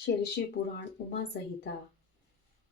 शीर्षि पुराण उमा संहिता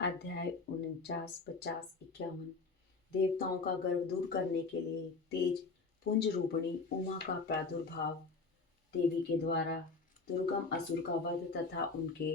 अध्याय 49, 50, 51। देवताओं का गर्व दूर करने के लिए तेज पुंज रूपिणी उमा का प्रादुर्भाव। देवी के द्वारा दुर्गम असुर का वध तथा उनके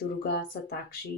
दुर्गा, शताक्षी,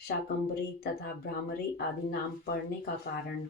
शाकंभरी तथा भ्रामरी आदि नाम पड़ने का कारण।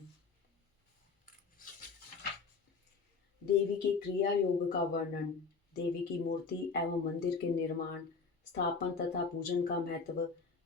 देवी के क्रिया योग का वर्णन। देवी की मूर्ति एवं मंदिर के निर्माण, स्थापन तथा पूजन का महत्व।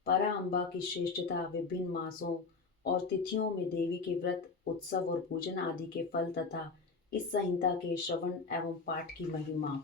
पराअंबा की श्रेष्ठता, विभिन्न मासों और तिथियों में देवी के व्रत, उत्सव और पूजन आदि के फल तथा इस संहिता के श्रवण एवं पाठ की महिमा।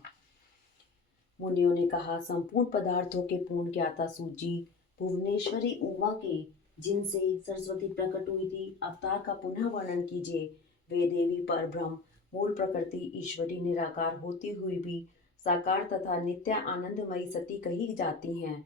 मुनियों ने कहा, संपूर्ण पदार्थों के पूर्ण ज्ञाता सूजी, भुवनेश्वरी उमा के जिनसे सरस्वती प्रकट हुई थी, अवतार का पुनः वर्णन कीजिए। वे देवी पर ब्रह्म, मूल प्रकृति, ईश्वरी निराकार होती हुई भी साकार तथा नित्य आनंदमयी सती कही जाती हैं।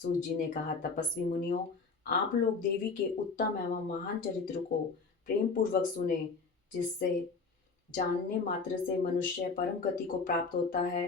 सूत जी ने कहा, तपस्वी मुनियों, आप लोग देवी के उत्तम एवं महान चरित्र को प्रेम पूर्वक सुने, जिससे जानने मात्र से मनुष्य परम गति को प्राप्त होता है।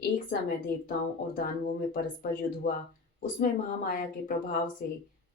एक समय देवताओं और दानवों में परस्पर युद्ध हुआ। उसमें महामाया के प्रभाव से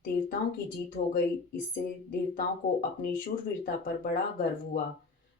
देवताओं की जीत हो गई। इससे देवताओं को अपनी शूरवीरता पर बड़ा गर्व हुआ।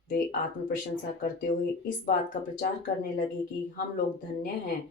वे आत्म प्रशंसा करते हुए इस बात का प्रचार करने लगे कि हम लोग धन्य हैं,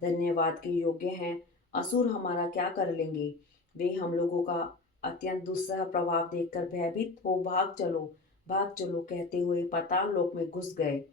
धन्यवाद के योग्य हैं। असुर हमारा क्या कर लेंगे? वे हम लोगों का अत्यंत दुस्सह प्रभाव देखकर भयभीत हो भाग चलो कहते हुए पाताल लोक में घुस गए।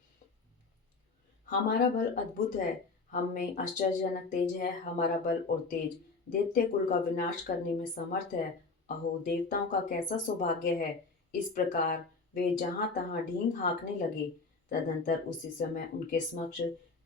हमारा बल अद्भुत है, हम में आश्चर्यजनक तेज है। हमारा बल और तेज दैत्य कुल का विनाश करने में समर्थ है। अहो, देवताओं का कैसा सौभाग्य है। इस प्रकार वे जहां तहां ढींग हाँकने लगे। तदंतर उसी समय उनके समक्ष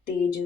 तेज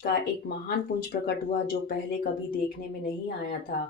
का एक महान पुंज प्रकट हुआ, जो पहले कभी देखने में नहीं आया था।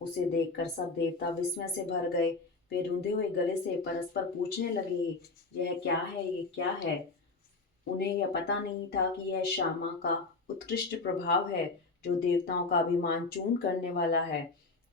उसे देखकर सब देवता विस्मय से भर गए। वे रूंधे हुए गले से परस्पर पूछने लगे, यह क्या है, ये क्या है? उन्हें यह पता नहीं था कि यह श्यामा का उत्कृष्ट प्रभाव है, जो देवताओं का अभिमान चूर्ण करने वाला है।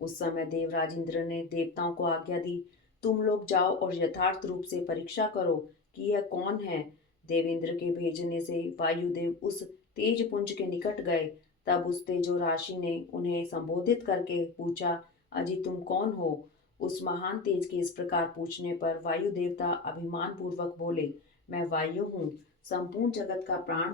उस समय देवराज इंद्र ने देवताओं को आज्ञा दी, तुम लोग जाओ और यथार्थ रूप से परीक्षा करो कि यह कौन है। देवेंद्र के भेजने से वायुदेव उस तेज पुंज के निकट गए। तब उस तेजो राशि ने उन्हें संबोधित करके पूछा, अजी तुम कौन हो? उस महान तेज के इस प्रकार पूछने पर वायु देवता अभिमान पूर्वक बोले, मैं वायु हूँ, संपूर्ण जगत का प्राण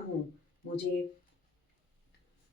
हूँ। मुझे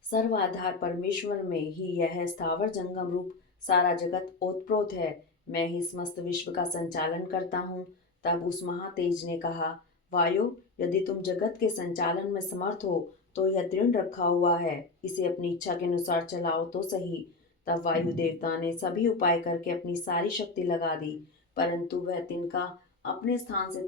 सर्वाधार परमेश्वर में ही यह स्थावर जंगम रूप सारा जगत ओतप्रोत है। मैं ही समस्त विश्व का संचालन करता हूँ। तब उस महातेज ने कहा, वायु, यदि तुम जगत के संचालन में समर्थ हो तो यह दृढ़ रखा हुआ है, इसे अपनी इच्छा के अनुसार चलाओ तो सही। तब वायु देवता ने सभी उपाय करके अपनी सारी शक्ति लगा दी, परंतु वह तिनका अपने स्थान से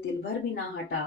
तिल भर भी ना हटा।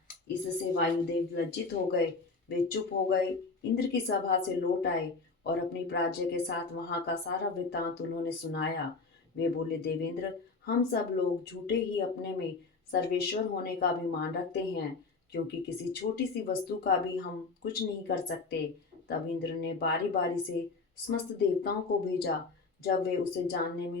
इससे वायुदेव लज्जित हो गए। वे चुप हो गए, इंद्र की सभा से लौट आए और अपनी प्राज्ञ के साथ वहां का सारा वृतांत उन्होंने सुनाया। वे बोले, देवेंद्र, हम सब लोग झूठे ही अपने में सर्वेश्वर होने का अभिमान रखते हैं, क्योंकि किसी छोटी सी वस्तु का भी हम कुछ नहीं कर सकते। तब इंद्र ने बारी बारी से समस्त देवताओं को भेजा। जब वे उसे जानने में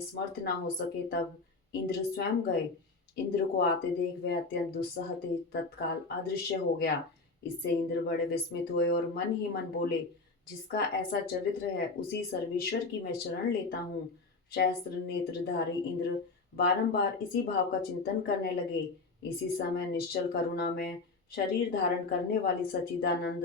समर्थ न हो सके, तब इंद्र स्वयं गए। इंद्र को आते देख वह अत्यंत दुस्सह तेज तत्काल अदृश्य हो गया। इससे इंद्र बड़े विस्मित हुए और मन ही मन बोले, जिसका ऐसा चरित्र है उसी सर्वेश्वर की मैं शरण लेता हूँ। सहस्त्र नेत्रधारी इंद्र बारंबार इसी भाव का चिंतन करने लगे। इसी समय निश्चल करुणा में शरीर धारण करने वाली सच्चिदानंद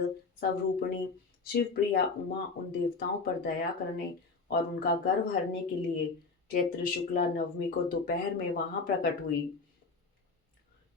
स्वरूपिणी शिवप्रिया उमा उन देवताओं पर दया करने और उनका गर्व हरने के लिए चैत्र शुक्ला नवमी को दोपहर में वहां प्रकट हुई।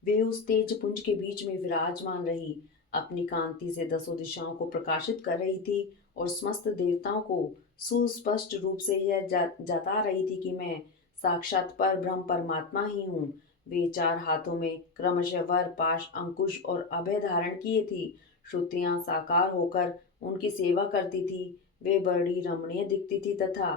वे उस तेज पुंज के बीच में विराजमान रही, अपनी कांति से दसों दिशाओं को प्रकाशित कर रही थी और समस्त देवताओं को सुस्पष्ट रूप से यह जता रही थी कि मैं साक्षात पर ब्रह्म परमात्मा ही हूँ। वे चार हाथों में क्रमशः वर, पाश, अंकुश और अभय धारण किए थी। श्रुतियां साकार होकर उनकी सेवा करती थी। वे बड़ी रमणीय दिखती थी तथा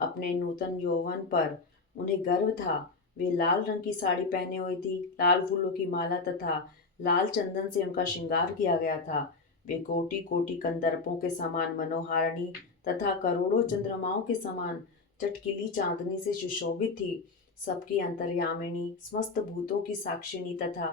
अपने नूतन यौवन पर उन्हें गर्व था। वे लाल रंग की साड़ी पहने हुई थी, लाल फूलों की माला तथा लाल चंदन से उनका श्रृंगार किया गया था। वे कोटि कोटि कंदर्पों के समान मनोहारिणी तथा करोड़ों चंद्रमाओं के समान चटकीली चांदनी से सुशोभित थी। सबकी अंतर्यामिनी, समस्त भूतों की साक्षिणी तथा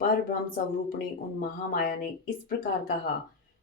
पर ब्रह्म स्वरूपिणी उन महामाया ने इस प्रकार कहा।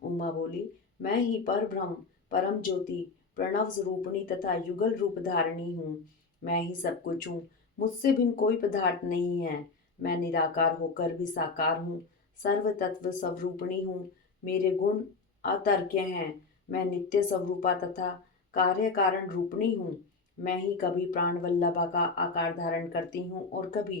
उमा बोली, मैं ही पर ब्रह्म, परम ज्योति, प्रणव स्वरूपिणी तथा युगल रूप धारिणी हूँ। मैं ही सब कुछ हूँ, मुझसे भिन्न कोई पदार्थ नहीं है। मैं निराकार होकर भी साकार हूँ, सर्व तत्व स्वरूपिणी हूँ। मेरे गुण अतर्क्य हैं। मैं नित्य स्वरूपा तथा कार्य कारण रूपिणी हूँ। मैं ही कभी प्राण वल्लभा का आकार धारण करती हूँ और कभी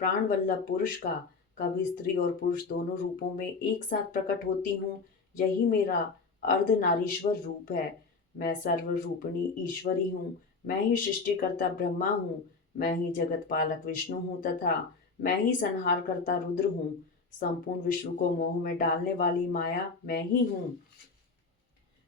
प्राण वल्लभ पुरुष का, कभी स्त्री और पुरुष दोनों रूपों में एक साथ प्रकट होती हूँ। यही मेरा अर्धनारीश्वर रूप है। मैं सर्वरूपिणी ईश्वरी हूँ। मैं ही सृष्टिकर्ता ब्रह्मा हूँ। मैं ही जगत पालक विष्णु हूँ तथा मैं ही संहार करता रुद्र हूँ। संपूर्ण विश्व को मोह में डालने वाली माया मैं ही हूँ।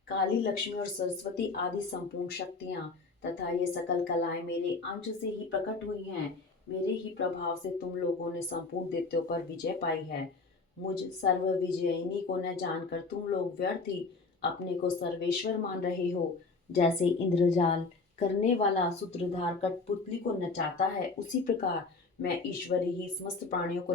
काली, लक्ष्मी और सरस्वती आदि संपूर्ण शक्तियाँ तथा ये सकल कलाएं मेरे अंश से ही प्रकट हुई हैं। मेरे ही प्रभाव से तुम लोगों ने संपूर्ण दैत्यों पर विजय पाई है। मुझ सर्व विजयिनी को न जानकर तुम लोग व्यर्थ ही अपने को सर्वेश्वर मान रहे हो। जैसे इंद्रजाल करने वाला सूत्रधार कठपुतली को नचाता है, उसी प्रकार मैं ईश्वरी ही समस्त प्राणियों को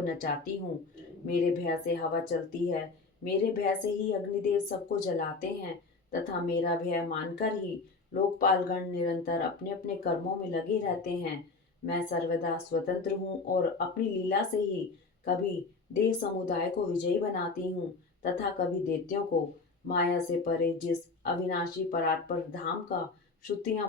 नचाती हूँ। मेरे भय से हवा चलती है, मेरे भय से ही अग्निदेव सबको जलाते हैं तथा मेरा भय मानकर ही लोकपालगण निरंतर अपने अपने कर्मों में लगे रहते हैं। मैं सर्वदा स्वतंत्र हूँ और अपनी लीला से ही कभी देव समुदाय को विजयी बनाती हूँ तथा कभी दैत्यों को। माया से परे जिस अविनाशी परात्पर धाम का श्रुतियाँ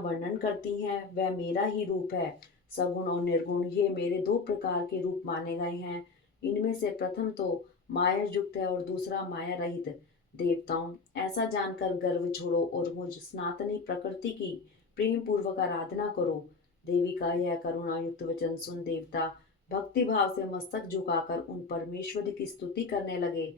वर्णन करती हैं, वह मेरा ही रूप है। सगुण और निर्गुण ये मेरे दो प्रकार के रूप माने गए हैं। इनमें से प्रथम तो माया युक्त है और दूसरा माया रहित। देवताओं, ऐसा जानकर गर्व छोड़ो और मुझ सनातनी प्रकृति की प्रेम पूर्वक आराधना करो। देवी का यह करुणा युक्त वचन सुन देवता भक्ति भाव से मस्तक झुकाकर उन परमेश्वरी की स्तुति करने लगे।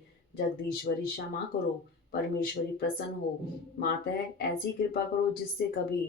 जगदीश्वरी क्षमा करो, परमेश्वरी प्रसन्न हो। मातः ऐसी कृपा करो जिससे कभी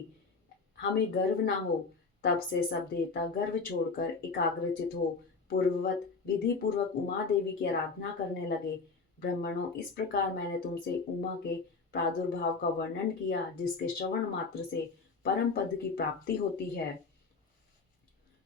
हमें गर्व ना हो। तब से सब देवता गर्व छोड़कर एकाग्रचित हो पूर्ववत विधि पूर्वक उमा देवी की आराधना करने लगे। ब्राह्मणों, इस प्रकार मैंने तुमसे उमा के प्रादुर्भाव का वर्णन किया, जिसके श्रवण मात्र से परम पद की प्राप्ति होती है।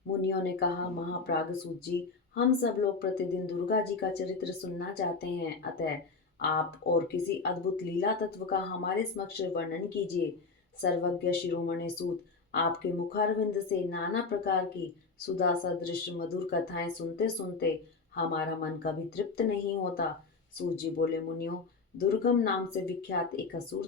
मुनियों ने कहा, महाप्राग सूत जी, हम सब लोग प्रतिदिन दुर्गा जी का चरित्र सुनना चाहते हैं, अतः आप और किसी अद्भुत लीला तत्व का हमारे समक्ष वर्णन कीजिए। सर्वज्ञ शिरोमणि सूत, आपके मुखारविंद से नाना प्रकार की सुधा सदृश मधुर कथाएं सुनते सुनते हमारा मन कभी तृप्त नहीं होता। सूत जी बोले, मुनियों, दुर्गम नाम से विख्यात एक असुर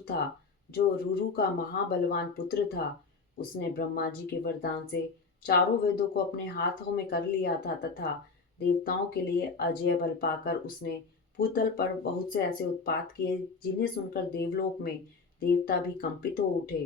था, जो रुरु का महाबलवान पुत्र था। उसने ब्रह्मा जी के वरदान से चारों वेदों को अपने हाथों में कर लिया था तथा देवताओं के लिए अजय बल पाकर उसने भूतल पर बहुत से ऐसे उत्पात किए, जिन्हें सुनकर देवलोक में देवता भी कंपित हो उठे।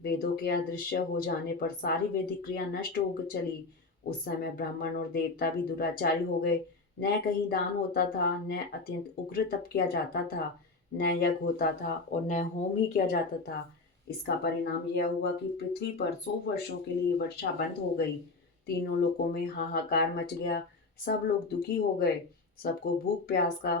वेदों के अदृश्य हो जाने पर सारी वैदिक क्रिया नष्ट हो चली। उस समय ब्राह्मण और देवता भी दुराचारी हो गए। न कहीं दान होता था, न अत्यंत उग्र तप किया जाता था, न यज्ञ होता था और न होम ही किया जाता था। इसका परिणाम यह हुआ कि पृथ्वी पर 100 वर्षों के लिए वर्षा बंद हो गई। तीनों लोकों में हाहाकार मच गया। सब लोग दुखी हो गए। सबको भूख प्यास का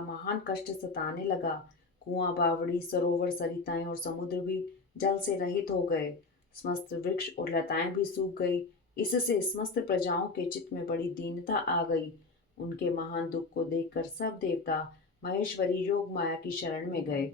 महान कष्ट सताने लगा। कुआं, बावड़ी, सरोवर, सरिताएं और समुद्र भी जल से रहित हो गए। समस्त वृक्ष और लताएं भी सूख गई। इससे समस्त प्रजाओं के चित्त में बड़ी दीनता आ गई। उनके महान दुख को देखकर सब देवता महेश्वरी योग माया की शरण में गए।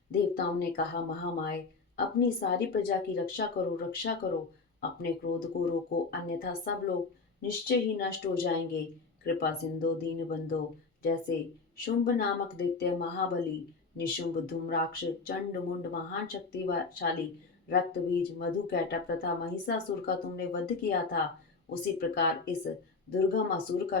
देवताओं ने कहा, महामाए, अपनी सारी प्रजा की रक्षा करो, रक्षा करो। अपने क्रोध को रोको, अन्यथा सब लोग निश्चय ही नष्ट हो जाएंगे। कृपा सिंधु दीन बंधो। जैसे शुंभ नामक दैत्य महाबली, निशुंभ, धूम्राक्ष, चंड मुंड महान शक्तिशाली, रक्त बीज, मधु कैटभ तथा महिषासुर का तुमने वध किया था, उसी प्रकार इस दुर्गम असुर का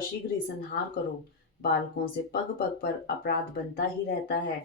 शीघ्र ही संहार करो। बालकों से पग पग पर अपराध बनता ही रहता है।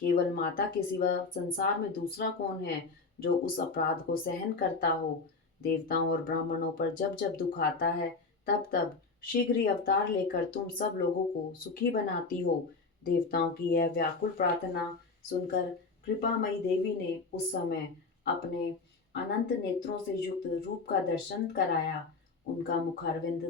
केवल माता के सिवा संसार में दूसरा कौन है जो उस अपराध को सहन करता हो। देवताओं और ब्राह्मणों पर जब जब दुख आता है, तब तब शीघ्र ही अवतार लेकर तुम सब लोगों को सुखी बनाती हो। देवताओं की यह व्याकुल प्रार्थना सुनकर कृपामयी देवी ने उस समय अपने अनंत नेत्रों से युक्त रूप का दर्शन कराया। उनका मुखारविंद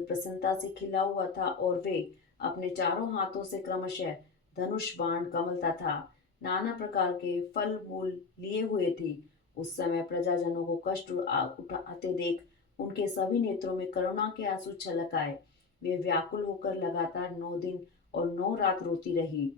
प्रसन्नता से खिला हुआ था और वे अपने चारों हाथों से क्रमशः धनुष, बाण, कमल तथा नाना प्रकार के फल मूल लिए हुए थी। उस समय प्रजाजनों को कष्ट उठाते देख उनके सभी नेत्रों में करुणा के आंसू छलक आए। वे व्याकुल होकर लगातार 9 दिन और 9 रात रोती रही।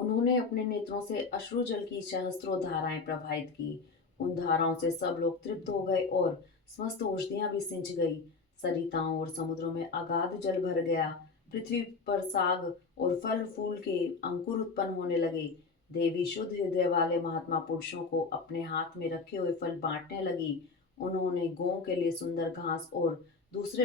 उन्होंने अपने नेत्रों से अश्रु जल की सहस्त्रों धाराएं प्रवाहित की। उन धाराओं से सब लोग तृप्त हो गए और समस्त औषधियां भी सिंच गई। सरिताओं और समुद्रों में अगाध जल भर गया। पृथ्वी पर साग और फल फूल के अंकुर उत्पन्न होने लगे। देवी शुद्ध हृदय वाले महात्मा पुरुषों को अपने हाथ में रखे हुए फल बांटने लगी। उन्होंने गौं के लिए सुंदर घास और दूसरे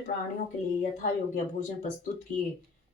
प्राणियों के लिए यथा योग्य भोजन प्रस्तुत किए।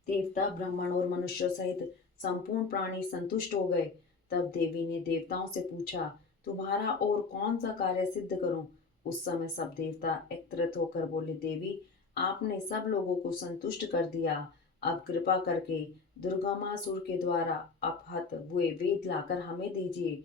देवता ब्राह्मण और मनुष्य सहित संपूर्ण प्राणी संतुष्ट हो गए। तब देवी ने देवताओं से पूछा, तुम्हारा और कौन सा कार्य सिद्ध करूं? उस समय सब देवता एकत्रित होकर बोले, देवी आपने सब लोगों को संतुष्ट कर दिया। अब कृपा करके दुर्गमासुर के द्वारा अपहत हुए वेद लाकर हमें दीजिए।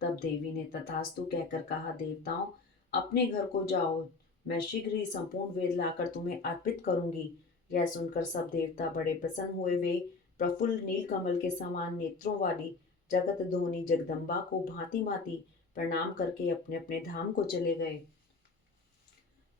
तब देवी ने तथास्तु कहकर कहा, देवताओं अपने घर को जाओ, मैं शीघ्र ही संपूर्ण वेद लाकर तुम्हें अर्पित करूंगी। यह सुनकर सब देवता बड़े प्रसन्न हुए। वे प्रफुल्ल नीलकमल के समान नेत्रों वाली जगत धोनी जगदम्बा को भांति भांति प्रणाम करके अपने अपने धाम को चले गए।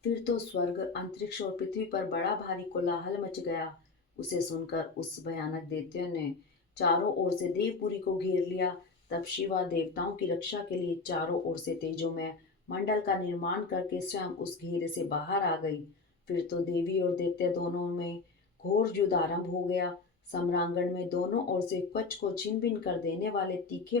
फिर तो स्वर्ग, अंतरिक्ष और पृथ्वी पर बड़ा भारी कोलाहल मच गया। उसे सुनकर उस भयानक दैत्य ने चारों ओर से देवपुरी को घेर लिया। तब शिवा देवताओं की रक्षा के लिए चारों ओर से तेजोमय मंडल का निर्माण करके स्वयं उस घेरे से बाहर आ गई। फिर तो देवी और दैत्य दोनों में घोर युद्ध आरंभ हो गया। सम्रांगण में दोनों ओर से कच्छ को छिन्न भिन्न कर देने वाले तीखे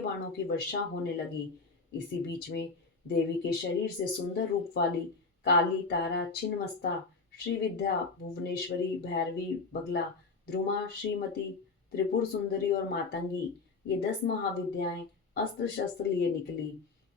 बाणों की वर्षा होने लगी। इसी बीच में देवी के शरीर से सुंदर रूप वाली काली, तारा, छिन्नमस्ता, श्रीविद्या, भुवनेश्वरी, भैरवी, बगला, ध्रुमा, श्रीमती, त्रिपुर सुंदरी और मातंगी, ये 10 महाविद्याएं अस्त्र शस्त्र लिए निकली।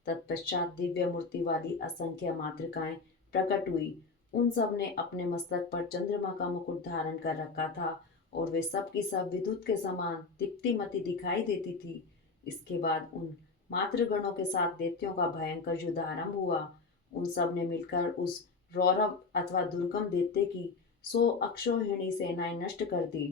तत्पश्चात दिव्य मूर्ति वाली असंख्य मातृकाएं प्रकट हुई। उन सब ने अपने मस्तक पर चंद्रमा का मुकुट धारण कर रखा था और वे सब की सब विद्युत के समान दीप्तिमती दिखाई देती थी। इसके बाद उन मातृगणों के साथ दैत्यों का भयंकर युद्ध आरंभ हुआ। उन सब ने मिलकर उस रौरव अथवा दुर्गम दैत्य की 100 अक्षौहिणी सेनाएं नष्ट कर दी।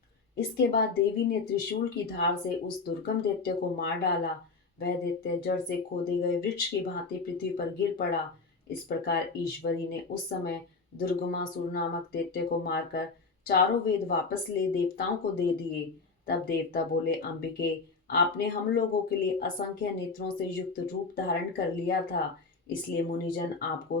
इसके बाद देवी ने त्रिशूल की धार से उस दुर्गम दैत्य को मार डाला। वह दैत्य जड़ से खोदे गए वृक्ष की भांति पृथ्वी पर गिर पड़ा। इस प्रकार ईश्वरी ने उस समय दुर्गमासुर नामक दैत्य को मारकर चारों वेद वापस ले देवताओं को दे दिए। तब देवता बोले, अंबिके आपने हम लोगों के लिए असंख्य नेत्रों से युक्त रूप धारण कर लिया था, इसलिए मुनिजन आपको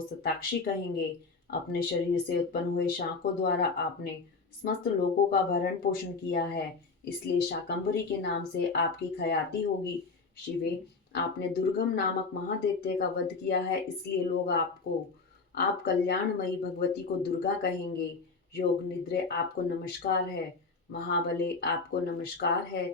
शताक्षी कहेंगे। अपने शरीर से उत्पन्न हुए शाकों द्वारा आपने समस्त लोगों का भरण पोषण किया है, इसलिए शाकंभरी के नाम से आपकी ख्याति होगी। शिवे आपने दुर्गम नामक महादैत्य का वध किया है, इसलिए लोग आप कल्याणमयी भगवती को दुर्गा कहेंगे। योग निद्रे आपको नमस्कार है। महाबले आपको नमस्कार है।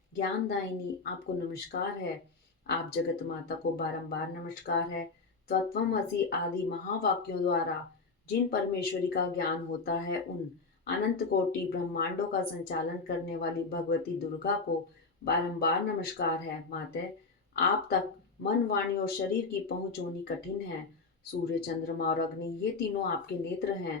ज्ञानदायिनी आपको नमस्कार है। आप जगत माता को बारंबार नमस्कार है। तत्वमसि आदि महावाक्यों द्वारा जिन परमेश्वरी का ज्ञान होता है, उन अनंत कोटि ब्रह्मांडों का संचालन करने वाली भगवती दुर्गा को बारंबार नमस्कार है। माते आप तक मन, वाणी और शरीर की पहुंच होनी कठिन है। सूर्य, चंद्रमा और अग्नि ये तीनों आपके नेत्र हैं।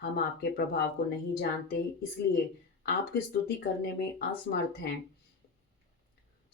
हम आपके प्रभाव को नहीं जानते, इसलिए आपकी स्तुति करने में असमर्थ हैं।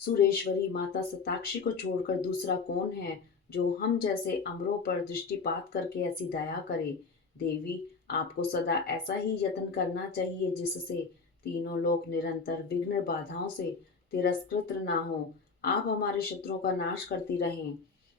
सुरेश्वरी माता शताक्षी को छोड़कर दूसरा कौन है जो हम जैसे अमरों पर दृष्टिपात करके ऐसी दया करे। देवी आपको सदा ऐसा ही यत्न करना चाहिए जिससे तीनों लोक निरंतर विघ्न बाधाओं से तिरस्कृत ना हो। आप हमारे शत्रुओं का नाश करती रहें।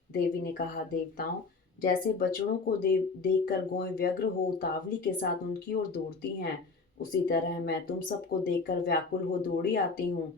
देवी ने कहा, देवताओं जैसे बछड़ों को देखकर गौएं व्यग्र हो उतावली के साथ उनकी ओर दौड़ती हैं, उसी तरह मैं तुम सबको देखकर व्याकुल हो दौड़ी आती हूँ।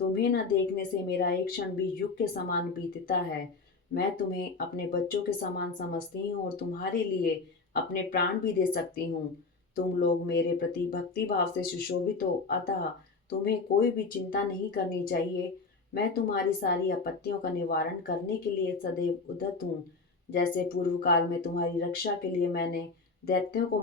तुम्हें न देखने से मेरा एक क्षण भी युग के समान बीतता है। मैं तुम्हें अपने बच्चों के समान समझती हूँ और तुम्हारे लिए अपने प्राण भी दे सकती हूँ। तुम लोग मेरे प्रति भक्ति भाव से सुशोभित हो, अतः तुम्हें कोई भी चिंता नहीं करनी चाहिए। मैं तुम्हारी सारी आपत्तियों का निवारण करने के लिए सदैव उद्यत हूँ। जैसे पूर्व काल में तुम्हारी रक्षा के लिए मैंने दैत्यों को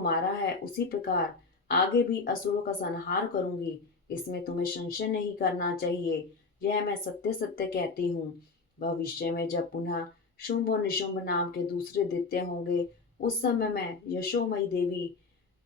मारा है, उसी प्रकार आगे भी असुरों का संहार करूंगी। इसमें तुम्हें संशय नहीं करना चाहिए। यह मैं सत्य सत्य कहती हूँ। भविष्य में जब पुनः शुंभ और निशुंभ नाम के दूसरे दैत्य होंगे, उस समय मैं यशोमयी देवी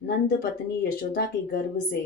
नंद पत्नी यशोदा के गर्भ से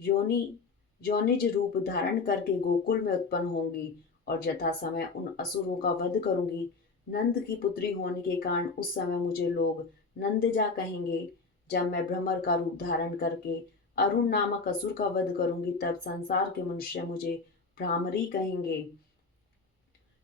योनिज रूप धारण करके गोकुल में उत्पन्न होंगी और यथा समय उन असुरों का वध करूंगी। नंद की पुत्री होने के कारण उस समय मुझे लोग नंदजा कहेंगे। जब मैं भ्रमर का रूप धारण करके अरुण नामक असुर का वध करूंगी, तब संसार के मनुष्य मुझे भ्रामरी कहेंगे।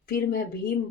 फिर मैं भीम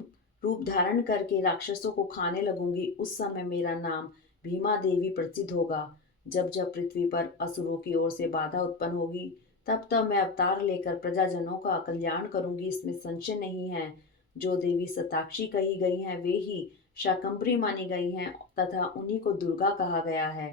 रूप धारण करके राक्षसों को खाने लगूंगी। उस समय मेरा नाम भीमा देवी प्रसिद्ध होगा। जब जब पृथ्वी पर असुरों की ओर से बाधा उत्पन्न होगी, तब तब मैं अवतार लेकर प्रजाजनों का कल्याण करूंगी, इसमें संशय नहीं है। जो देवी शताक्षी कही गई हैं वे ही शाकंभरी मानी गई हैं तथा उन्हीं को दुर्गा कहा गया है।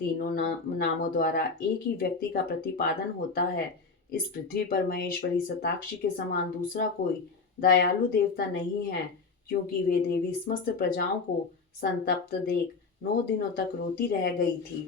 तीनों नामों द्वारा एक ही व्यक्ति का प्रतिपादन होता है। इस पृथ्वी पर महेश्वरी शताक्षी के समान दूसरा कोई दयालु देवता नहीं है, क्योंकि वे देवी समस्त प्रजाओं को संतप्त देख 9 दिनों तक रोती रह गई थी।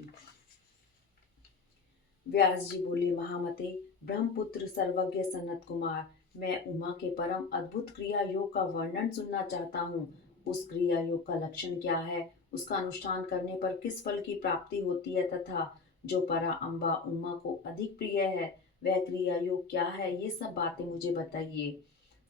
व्यास जी बोले, महामते, ब्रह्मपुत्र सर्वज्ञ सनत कुमार, मैं उमा के परम अद्भुत क्रिया योग का वर्णन सुनना चाहता हूँ। उस क्रिया योग का लक्षण क्या है, उसका अनुष्ठान करने पर किस फल की प्राप्ति होती है, तथा जो परा अम्बा उमा को अधिक प्रिय है वह क्रिया योग क्या है, ये सब बातें मुझे बताइए।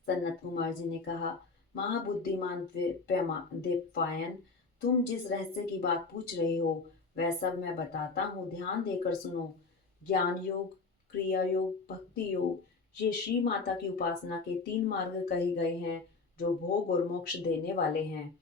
सनत कुमार जी ने कहा, महाबुद्धिमान देवपायन, तुम जिस रहस्य की बात पूछ रहे हो वह सब मैं बताता हूँ, ध्यान देकर सुनो। ज्ञान योग, क्रिया योग, भक्ति योग, ये श्री माता की उपासना के 3 मार्ग कहे गए हैं जो भोग और मोक्ष देने वाले हैं।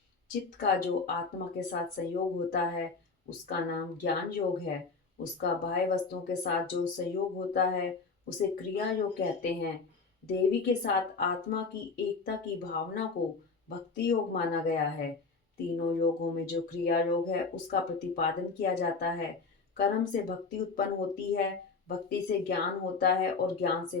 चित्त का जो आत्मा के साथ संयोग होता है उसका नाम ज्ञान योग है। उसका बाह्य वस्तुओं के साथ जो संयोग होता है उसे क्रिया योग कहते हैं। देवी के साथ आत्मा की एकता की भावना को भक्ति योग माना गया है। तीनों योगों में जो क्रिया योग है उसका प्रतिपादन किया जाता है। कर्म से भक्ति उत्पन्न होती है, भक्ति से ज्ञान होता है और ज्ञान से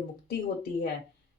मुक्ति होती है,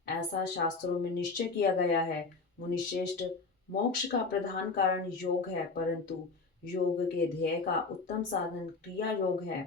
ऐसा शास्त्रों में निश्चय किया गया है। मुनिश्रेष्ठ, मोक्ष का प्रधान कारण योग है, परंतु योग के ध्येय का उत्तम साधन क्रिया योग है।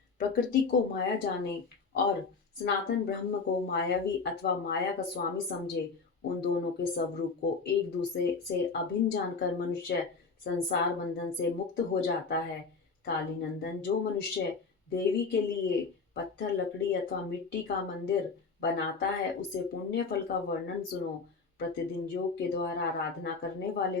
प्रकृति को माया जाने और सनातन ब्रह्म को मायावी अथवा माया का स्वामी समझे, उन दोनों के स्वरूप को एक दूसरे से अभिन्न जानकर मनुष्य संसार बंधन से मुक्त हो जाता है। काली नंदन, जो मनुष्य देवी के लिए पत्थर, लकड़ी अथवा मिट्टी का मंदिर बनाता है उसे पुण्य फल का वर्णन सुनो। प्रतिदिन योग के द्वारा आराधना करने वाले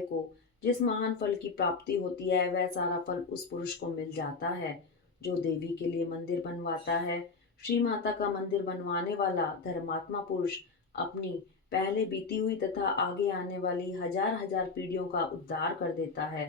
को जिस महान फल की प्राप्ति होती है वह सारा फल उस पुरुष को मिल जाता है जो देवी के लिए मंदिर बनवाता है। श्री माता का मंदिर बनवाने वाला धर्मात्मा पुरुष अपनी पहले बीती हुई तथा आगे आने वाली हजार हजार पीढ़ियों का उद्धार कर देता है।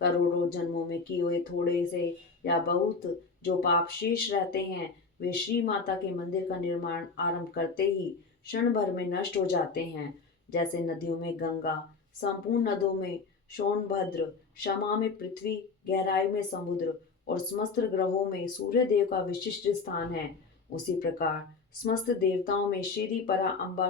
करोड़ों जन्मों में किए हुए थोड़े से या बहुत जो पाप शेष रहते हैं वे श्री माता के मंदिर का निर्माण आरंभ करते ही क्षण भर में नष्ट हो जाते हैं। जैसे नदियों में गंगा, संपूर्ण नदों में सोनभद्र, क्षमा में पृथ्वी, गहराई में समुद्र और समस्त ग्रहों में सूर्य देव का विशिष्ट स्थान है, उसी प्रकार समस्त देवताओं में श्री परा अम्बा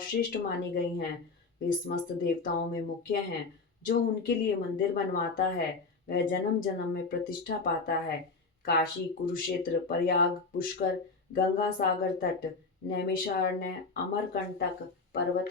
श्रेष्ठ मानी गई हैं। वे समस्त देवताओं में मुख्य हैं। जो उनके लिए मंदिर बनवाता है वह जन्म जन्म में प्रतिष्ठा पाता है। काशी, कुरुक्षेत्र, प्रयाग, पुष्कर, गंगा सागर तट, नैमिषारण्य, अमरकंटक पर्वत,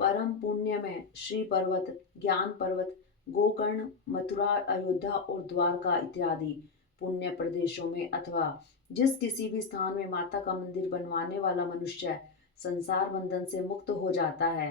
परम पुण्य में श्री पर्वत, ज्ञान पर्वत, गोकर्ण, मथुरा, अयोध्या और द्वारका इत्यादि पुण्य प्रदेशों में अथवा जिस किसी भी स्थान में माता का मंदिर बनवाने वाला मनुष्य संसार बंधन से मुक्त हो जाता है।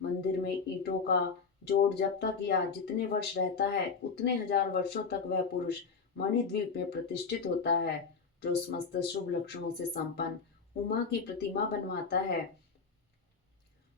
मंदिर में ईंटों का जोड़ जब तक या जितने वर्ष रहता है उतने हजार वर्षों तक वह पुरुष मणिद्वीप में प्रतिष्ठित होता है। जो समस्त शुभ लक्षणों से संपन्न उमा की प्रतिमा बनवाता है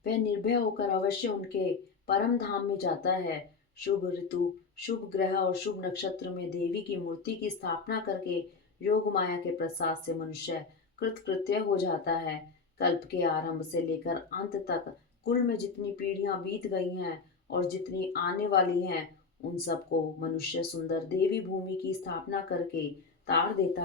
वह निर्भय होकर अवश्य उनके परम धाम में जाता है। शुभ ऋतु, शुभ ग्रह और शुभ नक्षत्र में देवी की मूर्ति की स्थापना करके योग माया के प्रसाद से मनुष्य कृतकृत्य हो जाता है। कल्प के आरंभ से लेकर अंत तक कुल में जितनी पीढ़ियां बीत गई हैं और जितनी आने वाली हैं उन सबको मनुष्य सुंदर देवी भूमि की स्थापना करके तार देता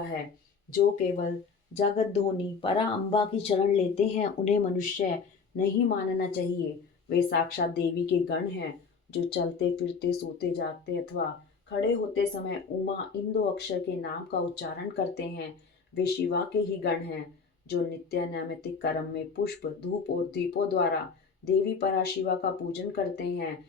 है। जो केवल जगत धोनी परा अम्बा की शरण लेते हैं उन्हें मनुष्य नहीं मानना चाहिए। वे साक्षात देवी के गण हैं जो चलते फिरते, सोते जागते अथवा खड़े होते समय उमा इन 2 अक्षर के नाम का उच्चारण करते हैं। वे शिवा के ही गण हैं जो नित्य नैमित्तिक कर्म में पुष्प, धूप और दीपों द्वारा देवी परा शिवा का पूजन करते हैं।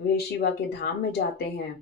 वे शिवा के धाम में जाते हैं।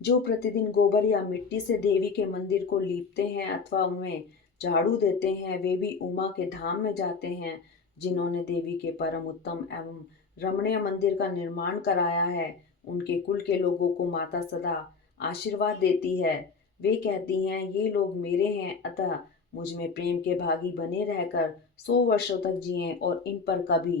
जो प्रतिदिन गोबर या मिट्टी से देवी के मंदिर को लीपते हैं अथवा उनमें झाड़ू देते हैं वे भी उमा के धाम में जाते हैं। जिन्होंने देवी के परम उत्तम एवं रमणीय मंदिर का निर्माण कराया है उनके कुल के लोगों को माता सदा आशीर्वाद देती है। वे कहती हैं, ये लोग मेरे हैं, अतः मुझ में प्रेम के भागी बने रहकर 100 वर्षों तक जिएं और इन पर कभी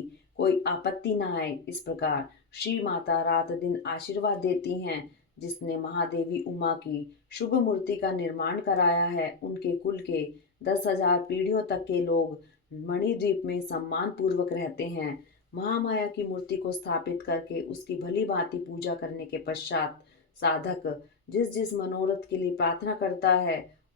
कोई आपत्ति न आए। इस प्रकार श्री माता रात दिन आशीर्वाद देती हैं। जिसने महादेवी उमा की शुभ मूर्ति का निर्माण कराया है, उनके कुल के 10,000 पीढ़ियों तक के लोग मणिद्वीप में सम्मान पूर्वक रहते हैं। महामाया की मूर्ति को स्थापित करके उसकी भली भांति पूजा करने के पश्चात साधक जिस जिस मनोरथ के लिए प्रार्थना करता है,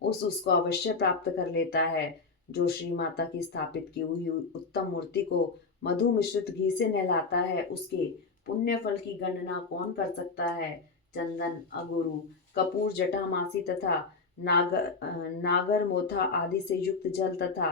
उसको अवश्य प्राप्त कर लेता है। जो श्री माता की स्थापित की हुई उत्तम मूर्ति को मधु मिश्रित घी से नहलाता है, उसके पुण्य फल की गणना कौन कर सकता है। चंदन, अगुरु, कपूर, जटामासी तथा नागर मोथा आदि से युक्त जल तथा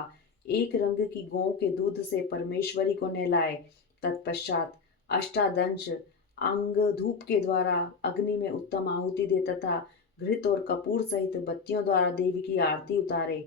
एक रंग की गौ के दूध से परमेश्वरी को नहलाए। तत्पश्चात अष्टादंश अंग धूप के द्वारा अग्नि में उत्तम आहुति दे तथा घृत और कपूर सहित बत्तियों द्वारा देवी की आरती उतारे।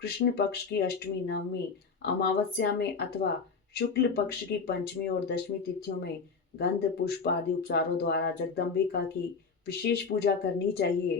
कृष्ण पक्ष की अष्टमी, नवमी, अमावस्या में अथवा शुक्ल पक्ष की पंचमी और दशमी तिथियों में गंध पुष्प आदि उपचारों द्वारा जगदम्बिका की विशेष पूजा करनी चाहिए।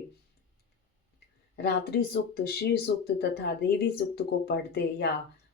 रात्रि सूक्त, श्री सूक्त तथा देवी सूक्त को पढ़ते या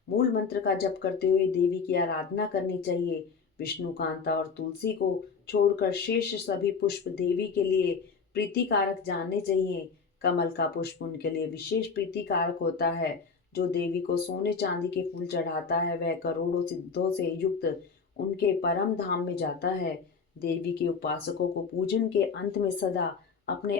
मूल मंत्र का जप करते हुए देवी की आराधना करनी चाहिए। विष्णुकांता और तुलसी को छोड़कर शेष सभी पुष्प देवी के लिए प्रीतिकारक जानने चाहिए। कमल का पुष्प उनके लिए विशेष प्रीतिकारक होता है। जो देवी को सोने चांदी के फूल चढ़ाता है, वह करोड़ों सिद्धों से युक्त उनके परम धाम में जाता है। देवी के उपासकों को पूजन के अंत में सदा अपने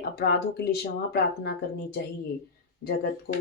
अपराधों के लिए क्षमा प्रार्थना करनी चाहिए। जगत को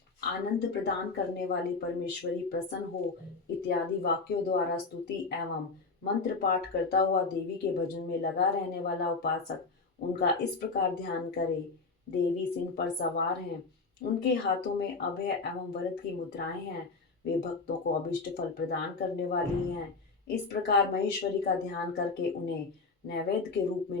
आनंद प्रदान करने वाली परमेश्वरी प्रसन्न हो इत्यादि वाक्यों द्वारा स्तुति एवं मंत्र पाठ करता हुआ देवी के भजन में लगा रहने वाला उपासक उनका इस प्रकार ध्यान करे। देवी सिंह पर सवार हैं, उनके हाथों में अभय एवं वरद की मुद्राएं हैं। वे भक्तों को अभिष्ट फल प्रदान करने वाली हैं। इस प्रकार महेश्वरी का ध्यान करके उन्हें नैवेद्य के रूप में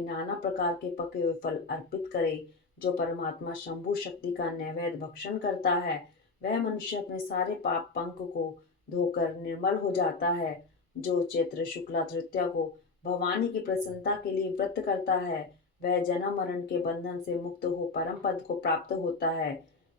नाना प्रकार के पके हुए फल अर्पित करे। जो परमात्मा शंभु शक्ति का नैवेद्य भक्षण करता है, वह मनुष्य अपने सारे पाप पंक को धोकर निर्मल हो जाता है। जो चैत्र शुक्ला तृतीया को भवानी की प्रसन्नता के लिए व्रत करता है, वह जन्म मरण के बंधन से मुक्त हो परम पद को प्राप्त होता है।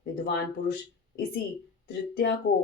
विद्वान पुरुष इसी तृतीया को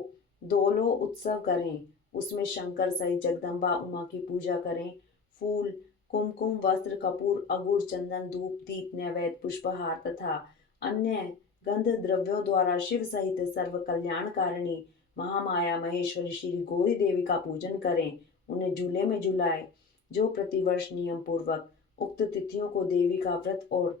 दोलो उत्सव करें, उसमें शंकर सहित जगदम्बा उमा की पूजा करें। फूल, कुमकुम, वस्त्र, कपूर, अगुर, चंदन, धूप, दीप, नैवेद्य, पुष्पहार तथा अन्य गंध द्रव्यों द्वारा शिव सहित सर्व कल्याणकारिणी महामाया महेश्वरी श्री गौरी देवी का पूजन करें। उन्हें झूले में झुलाए। जो प्रतिवर्ष नियम पूर्वक उक्त तिथियों को देवी का व्रत और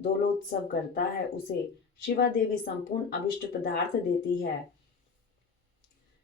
दोलोत्सव करता है, उसे शिवा देवी संपूर्ण अभिष्ट पदार्थ देती है।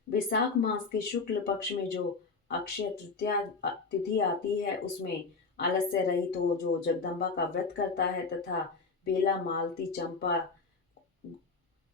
वैशाख मास के शुक्ल पक्ष में जो अक्षय तृतीया तिथि आती है, उसमें आलस्य रहित हो जो जगदम्बा का व्रत करता है तथा बेला, मालती, चंपा,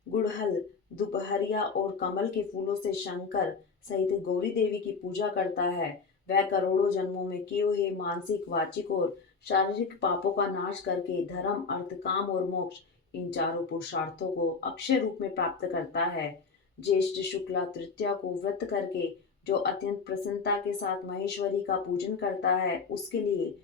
गुड़हल, दोपहरिया और कमल के फूलों से शंकर सहित गौरी देवी की पूजा करता है, वह करोड़ों जन्मों में किए हुए मानसिक, वाचिक और शारीरिक पापों का नाश करके धर्म, अर्थ, काम और मोक्ष इन चारों पुरुषार्थों को अक्षय रूप में प्राप्त करता है। ज्येष्ठ शुक्ला तृतीया को व्रत करके जो अत्यंत प्रसन्नता के साथ महेश्वरी का पूजन करता है, उसके लिए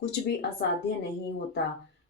कुछ भी असाध्य नहीं होता।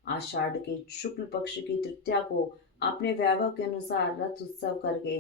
आषाढ़ के शुक्ल पक्ष की तृतीया को अपने वैभव के अनुसार रथ उत्सव करके,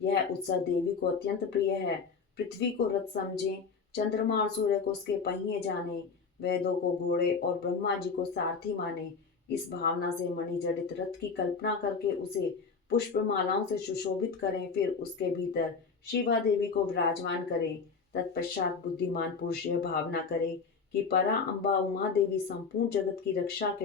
यह उत्सव देवी को अत्यंत प्रिय है। पृथ्वी को रथ समझें, चंद्रमा और सूर्य को उसके पहिए जाने, वेदों को घोड़े और ब्रह्मा जी को सारथी माने। इस भावना से मणिजड़ित रथ की कल्पना करके उसे पुष्प मालाओं से सुशोभित करें, फिर उसके भीतर शिवा देवी को विराजमान करें। तत्पश्चात बुद्धिमान पुरुष यह भावना करे कि परा अम्बा उमा देवी संपूर्ण जगत की रक्षा के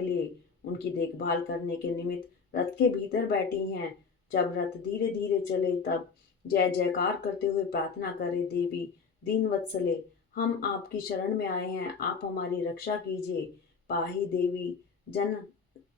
लिए उनकी देखभाल करने के निमित्त रथ के भीतर बैठी हैं। जब रथ धीरे धीरे चले, तब जय जयकार करते हुए प्रार्थना करे, देवी दीन वत्सले, हम आपकी शरण में आए हैं, आप हमारी रक्षा कीजिए। पाही देवी जन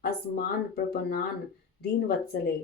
असमान प्रपन्नान दीन वत्सले।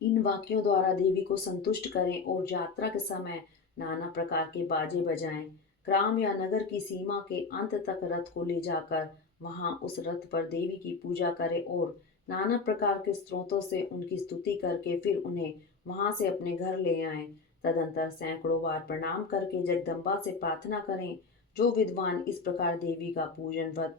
इन वाक्यों द्वारा देवी को संतुष्ट करें और यात्रा के समय नाना प्रकार के बाजे बजाएं। ग्राम या नगर की सीमा के अंत तक रथ को ले जाकर वहां उस रथ पर देवी की पूजा करें और नाना प्रकार के स्त्रोतों से उनकी स्तुति करके फिर उन्हें वहां से अपने घर ले आएं। तदंतर सैकड़ों बार प्रणाम करके जगदम्बा से प्रार्थना करें। जो विद्वान इस प्रकार देवी का पूजन व्रत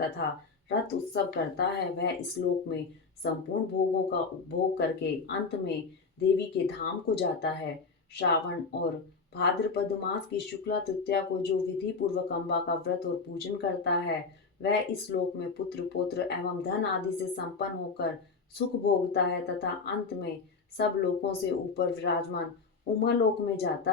तथा रथ उत्सव करता है, वह इस लोक में संपूर्ण भोगों का उपभोग करके अंत में देवी के धाम को जाता है। श्रावण और भाद्रपद मास की शुक्ला तृतीया को जो विधि पूर्वक अम्बा का व्रत और पूजन करता है, वह इस लोक में पुत्र पौत्र एवं धन आदि से संपन्न होकर सुख भोगता है तथा अंत में सब लोकों से ऊपर विराजमान उमालोक में जाता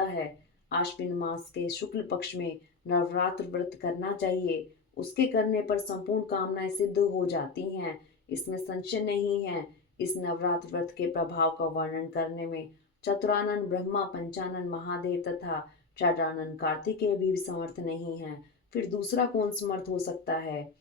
है। आश्विन मास के शुक्ल पक्ष में नवरात्र व्रत करना चाहिए। उसके करने पर संपूर्ण कामनाएं सिद्ध हो जाती हैं, इसमें संशय नहीं है। इस नवरात्र व्रत के प्रभाव का वर्णन करने में चतुरानन ब्रह्मा, पंचानन महादेव तथा षडानन कार्तिकेय भी समर्थ नहीं है। फिर दूसरा कौन समर्थ हो सकता है?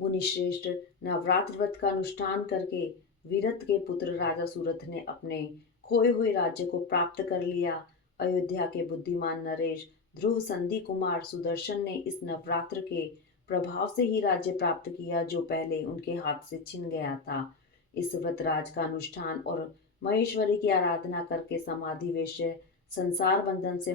मुनिश्रेष्ठ, नवरात्र व्रत का अनुष्ठान करके विरत के पुत्र राजा सूरथ ने अपने खोए हुए राज्य को प्राप्त कर लिया। अयोध्या के बुद्धिमान नरेश, ध्रुव संधि कुमार सुदर्शन ने इस नवरात्र के प्रभाव से ही राज्य प्राप्त किया जो पहले उनके हाथ से छिन गया था। इस व्रत राज का अनुष्ठान और महेश्वरी की आराधना करके समाधि वेश्य संसार बंधन से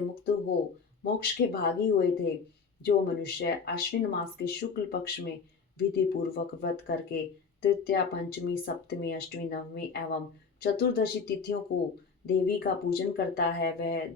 मुक्त हो मोक्ष के भागी हुए थे। जो मनुष्य अश्विन मास के शुक्ल पक्ष में विधि पूर्वक व्रत करके तृतीया, पंचमी, सप्तमी, अष्टमी, नवमी एवं चतुर्दशी तिथियों को देवी का पूजन करता है, वह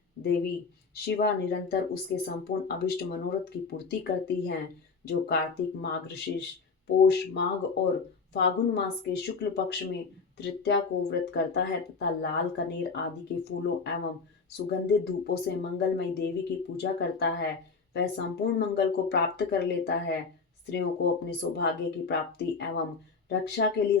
देवी शिवा निरंतर उसके संपूर्ण अभिष्ट मनोरथ की पूर्ति करती हैं। जो कार्तिक, मार्गशीर्ष, पौष, माघ और फागुन मास के शुक्ल पक्ष में तृतीया को व्रत करता है तथा लाल कनेर आदि के फूलों एवं सुगंधित धूपों से मंगलमयी देवी की पूजा करता है, वह संपूर्ण मंगल को प्राप्त कर लेता है। स्त्रियों को अपने सौभाग्य की प्राप्ति एवं रक्षा के लिए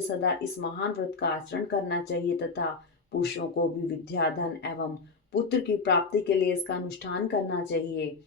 सदा इस महान व्रत का आचरण करना चाहिए तथा पुरुषों को भी विद्या, धन एवं पुत्र की प्राप्ति के लिए इसका अनुष्ठान करना चाहिए।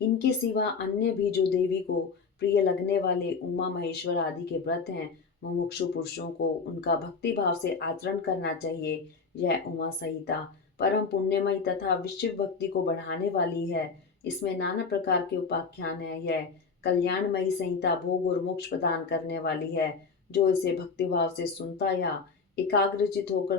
इनके सिवा अन्य भी जो देवी को प्रिय लगने वाले उमा महेश्वर आदि के व्रत हैं, मुमुक्षु पुरुषों को उनका भक्ति भाव से आचरण करना चाहिए। यह उमा संहिता परम पुण्यमयी तथा विशिव भक्ति को बढ़ाने वाली है। इसमें नाना प्रकार के उपाख्यान है। यह कल्याणमयी संहिता भोग और मोक्ष प्रदान करने वाली है। जो इसे भक्तिभाव से सुनता या एकाग्रचित होकर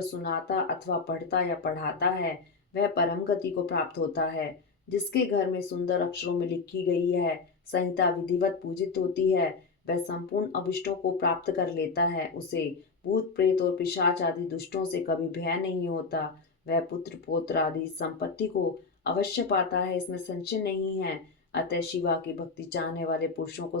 सुनाता अथवा पढ़ता या पढ़ाता है, वह परम गति को प्राप्त होता है। जिसके घर में सुंदर अक्षरों में लिखी गई है संहिता विधिवत पूजित होती है, वह संपूर्ण अभिष्टों को प्राप्त कर लेता है। उसे भूत प्रेत और पिशाच आदि दुष्टों से कभी भय नहीं होता। वह पुत्र पौत्र आदि संपत्ति को अवश्य पाता है, इसमें संशय नहीं है। अतः शिवा की भक्ति चाहने वाले पुरुषों को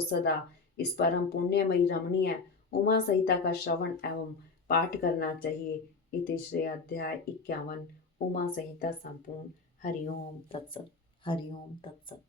सदा इस परम पुण्यमयी रमणीय उमा संहिता का श्रवण एवं पाठ करना चाहिए। इति श्री अध्याय 51 उमा संहिता संपूर्ण। हरिओम तत्सत। हरिओम तत्सत।